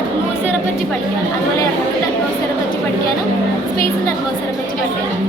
അറ്റ്മോസ്ഫിയറെ പറ്റി പഠിക്കാൻ, അതുപോലെ എർത്തിൻ്റെ അറ്റ്മോസ്ഫിയറെ പറ്റി പഠിക്കാനും സ്പേസിൻ്റെ അറ്റ്മോസ്ഫിയറെ പറ്റി പഠിക്കാനും.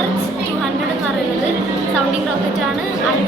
RH-200 എന്ന് പറയുന്നത് സൗണ്ടിങ് റോക്കറ്റാണ്. അത്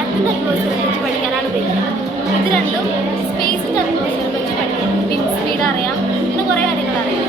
എർത്തിൻ്റെ അറ്റ്മോസ്ഫിയറെ പറ്റി പഠിക്കാനാണ് ഉപയോഗിക്കുന്നത്. ഇത് രണ്ടും സ്പേസിൻ്റെ അറ്റ്മോസ്ഫിയറെ പറ്റി പഠിക്കാൻ. വിൻഡ് സ്പീഡ് അറിയാം, പിന്നെ കുറേ കാര്യങ്ങൾ അറിയാം.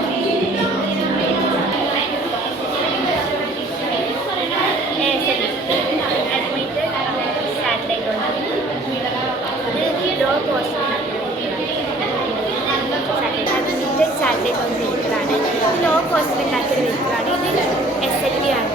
ലോ കോസ്റ്റിൽ ഉണ്ടാക്കിയ വെഹിക്കിളാണ്. ഇത് SLV ആണ്.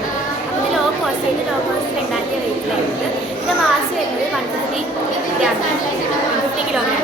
ഇത് ലോ കോസ്റ്റിൽ ഉണ്ടാക്കിയ വെഹിക്കിളായിരുന്നു. ഇതിൻ്റെ മാസ് വരുന്നത് 150 കിലോഗ്രാം.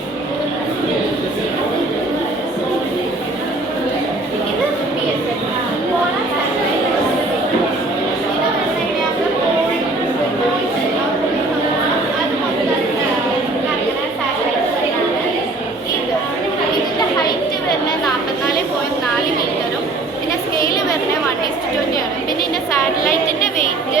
പിന്നെ ഇതിൻ്റെ സാറ്റലൈറ്റിൻ്റെ വെയിറ്റ്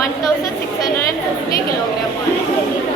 1650 കിലോഗ്രാമാണ്.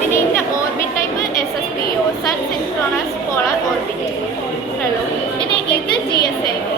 പിന്നെ ഇതിൻ്റെ orbit type SSPO, sun synchronous polar orbit. പിന്നെ ഇത് GSLV,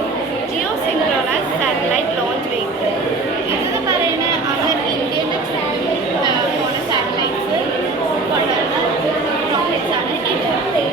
geosynchronous satellite launch vehicle. ഇതെന്ന് പറയുന്നത് അവർ ഇന്ത്യൻ്റെ പോണ സാറ്റലൈറ്റ്സ് കൊണ്ടുവരുന്ന റോക്കറ്റ്സ് ആണ്.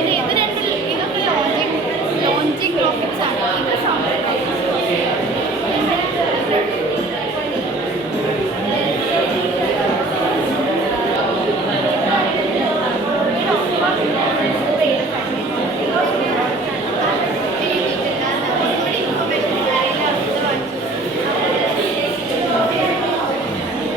ഇത് രണ്ടും ഇതൊക്കെ ലോഞ്ചിങ് റോക്കറ്റ്സ് ആണ്. ഇത്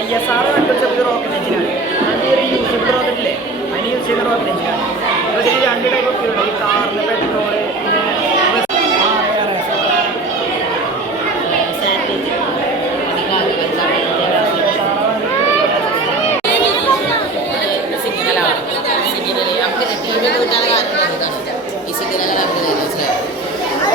ISR കണ്ടുപിടിച്ച റോക്കറ്റ് എഞ്ചിനാണ്. അതിൻ്റെ ഒരു യൂസബിൾ റോക്കറ്റില്ലേ, അതിന് യൂസ് ചെയ്യുന്ന റോക്കറ്റ് എഞ്ചിനാണ്. അപ്പോൾ ഇതിൽ 2 ടൈപ്പ് ഒക്കെ ഉണ്ട്. ഈ കാറിന് പെട്രോള്,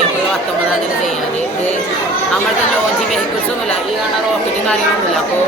April 19 ചെയ്യുന്നത്. ഇത് നമ്മൾക്ക് ലോഞ്ചിങ് വെഹിക്കിൾസ് ഒന്നുമില്ല, ഈ കാണുന്ന റോക്കറ്റും കാര്യങ്ങളൊന്നുമില്ല. അപ്പോൾ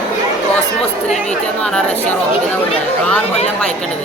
കോസ്മോസ് 3 മീറ്റർ എന്ന് പറഞ്ഞാൽ റഷ്യൻ റോക്കറ്റിനെ കൊണ്ടുവരുന്നത് 6 കൊല്ലം പയക്കേണ്ടത്.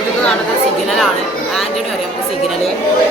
ഇതൊക്കെ കാണുന്നത് സിഗ്നലാണ്. ആൻ്റണി അറിയാം നമുക്ക് സിഗ്നൽ.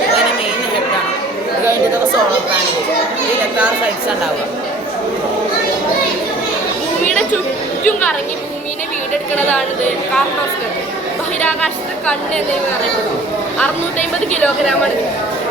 അതിൻ്റെ മെയിൻ ഹെഡാണ്. ഇത് കഴിഞ്ഞിട്ട് സോളർ പാനൽ. ഈ 26 സൈറ്റ്സ് ഉണ്ടാവുക. ഭൂമിയുടെ ചുറ്റും കറങ്ങി ഭൂമിനെ വീടെടുക്കുന്നതാണിത്. കാർട്ടോസ്കോപ്പ് ബഹിരാകാശത്തെ കണ്ണ് എന്നിവ അറിയപ്പെടുന്നു. 650 കിലോഗ്രാമാണ്.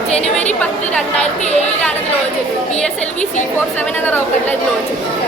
ജനുവരി 10, 2007 ഇത് ലോഞ്ച് ചെയ്തത്. PSLV C47 എന്ന റോക്കറ്റിലാണ് ഇത് ലോഞ്ച് ചെയ്തത്.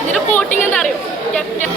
ഇതിൻ്റെ കോട്ടിംഗ് എന്താ അറിയും? ക്യാപ്റ്റൻ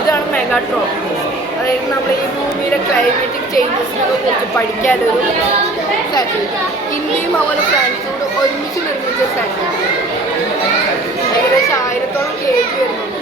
ഇതാണ് മെഗാട്രോൺ. അതായത് നമ്മൾ ഈ ഭൂമിയിലെ ക്ലൈമാറ്റിക് ചേഞ്ചസിനെ കുറിച്ച് പഠിക്കാനൊരു സാറ്റലൈറ്റ്. ഇന്ത്യയും അതുപോലെ ഫ്രാൻസോട് ഒരുമിച്ച് നിർമ്മിച്ച സാറ്റലൈറ്റ്. ഏകദേശം 1000ഓളം kg വരുന്നുണ്ട്.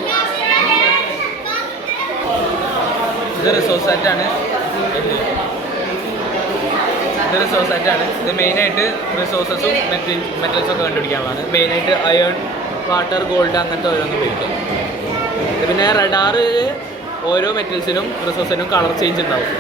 ഇത് റിസോഴ്സ് സെറ്റാണ്. ഇത് മെയിനായിട്ട് റിസോഴ്സസും മെറ്റൽസൊക്കെ കണ്ടുപിടിക്കാനുള്ളതാണ്. മെയിനായിട്ട് അയൺ, വാട്ടർ, ഗോൾഡ് അങ്ങനത്തെ ഓരോന്നും ഉപയോഗിക്കാം. പിന്നെ റഡാറ് ഓരോ മെറ്റൽസിനും റിസോഴ്സിനും കളർ ചേഞ്ച് ഉണ്ടാവും.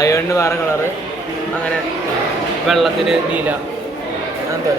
അയണിന് വേറെ കളറ്, അങ്ങനെ വെള്ളത്തിന് നീല അങ്ങനത്തെ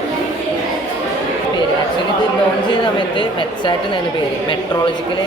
പേര് ആക്ച്വലി ഇത് ലോഞ്ച് ചെയ്ത സമയത്ത് മെറ്റ്സാറ്റ് എന്നായിരുന്നു പേര്, മെട്രോളജിക്കൽ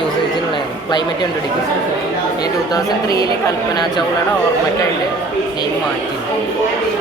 യൂസേജിനുള്ളായിരുന്നു, ക്ലൈമറ്റ് കണ്ടുപിടിക്കും. ഈ 2003 കൽപ്പന ചൗളയുടെ ഓർമ്മയ്ക്കായിട്ട് നെയിം മാറ്റി.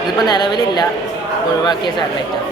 ഇതിപ്പോൾ നിലവിലില്ല, ഒഴിവാക്കിയ സാറ്റലൈറ്റാണ്.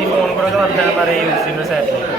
ഈ ഫോൺ കൂടെ വർദ്ധാനം പറയാൻ യൂസ് ചെയ്യുന്ന സാറ്റലൈറ്റ്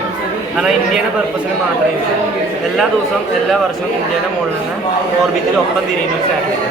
കാരണം ഇന്ത്യയുടെ പർപ്പസിന് മാത്രമേ യൂസ് ചെയ്യൂ. എല്ലാ ദിവസവും എല്ലാ വർഷവും ഇന്ത്യയുടെ മുകളിൽ നിന്ന് ഓർബിറ്റിൽ ഒപ്പം തിരിയുന്ന ഒരു satellite.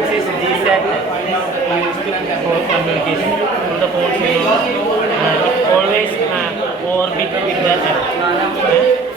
This is GSAT for communication from the phone always orbit with the Earth.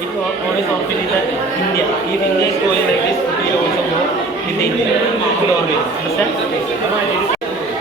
It always orbit with the India. If India is going like this, it will also go with the India to the orbit. Understand?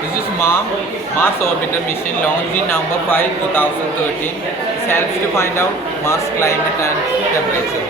This is Mars Orbiter mission launched in November 5, 2013. It helps to find out Mars climate and temperature.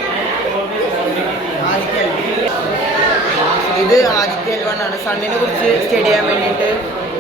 ഇത് Aditya L1 ആണ്. സണ്ണിനെ കുറിച്ച് study ചെയ്യാൻ വേണ്ടിയിട്ട്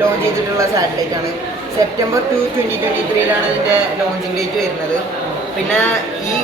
launch ചെയ്തിട്ടുള്ള satellite ആണ്. September 2, 2023 ഇതിൻ്റെ launching date വരുന്നത്. പിന്നെ ഈ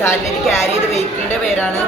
സാറ്റലൈറ്റ് ക്യാരി ചെയ്ത വെഹിക്കിളിൻ്റെ പേരാണ്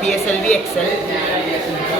PSLV XL.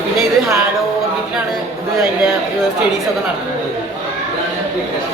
പിന്നെ ഇത് ഹാലോ ഓർബിറ്റിലാണ് ഇത് അതിൻ്റെ സ്റ്റഡീസൊക്കെ നടത്തുന്നത്.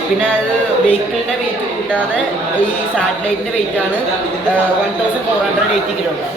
പിന്നെ അത് വെഹിക്കിളിൻ്റെ വെയിറ്റ് കൂട്ടാതെ ഈ സാറ്റലൈറ്റിൻ്റെ വെയിറ്റാണ് 1480 കിലോഗ്രാം.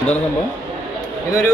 എന്താണ് സംഭവം? ഇതൊരു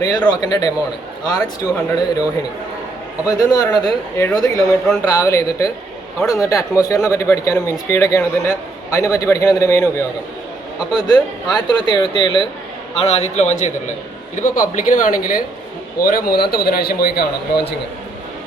റിയൽ റോക്കിൻ്റെ ഡെമോ ആണ്, RH-200 രോഹിണി. അപ്പോൾ ഇതെന്ന് പറയുന്നത് 70 കിലോമീറ്ററോളം ട്രാവൽ ചെയ്തിട്ട് അവിടെ നിന്നിട്ട് അറ്റ്മോസ്ഫിയറിനെ പറ്റി പഠിക്കാനും വിൻഡ് സ്പീഡൊക്കെയാണ് അതിനെ പറ്റി പഠിക്കാനും ഇതിൻ്റെ മെയിൻ ഉപയോഗം. അപ്പോൾ ഇത് 1977 ആണ് ആദ്യത്തെ ലോഞ്ച് ചെയ്തിട്ടുള്ളത്. ഇതിപ്പോൾ പബ്ലിക്കിന് വേണമെങ്കിൽ ഓരോ 3ാമത്തെ ബുധനാഴ്ചയും പോയി കാണാം ലോഞ്ചിങ്.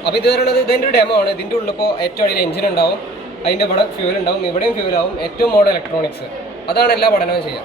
അപ്പോൾ ഇത് പറയുന്നത് ഇതിൻ്റെ ഒരു ഡെമോ ആണ്. ഇതിൻ്റെ ഉള്ളിൽ ഇപ്പോൾ ഏറ്റവും അടിയിൽ എഞ്ചിൻ ഉണ്ടാവും, അതിൻ്റെ ഇവിടെ ഫ്യൂൽ ഉണ്ടാവും, ഇവിടെയും ഫ്യൂൽ ആവും, ഏറ്റവും മോഡൽ ഇലക്ട്രോണിക്സ്. അതാണ് എല്ലാ പഠനവും ചെയ്യുക.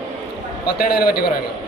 അപ്പോൾ അത്രയാണ് ഇതിനെ പറ്റി പറയാനുള്ളത്.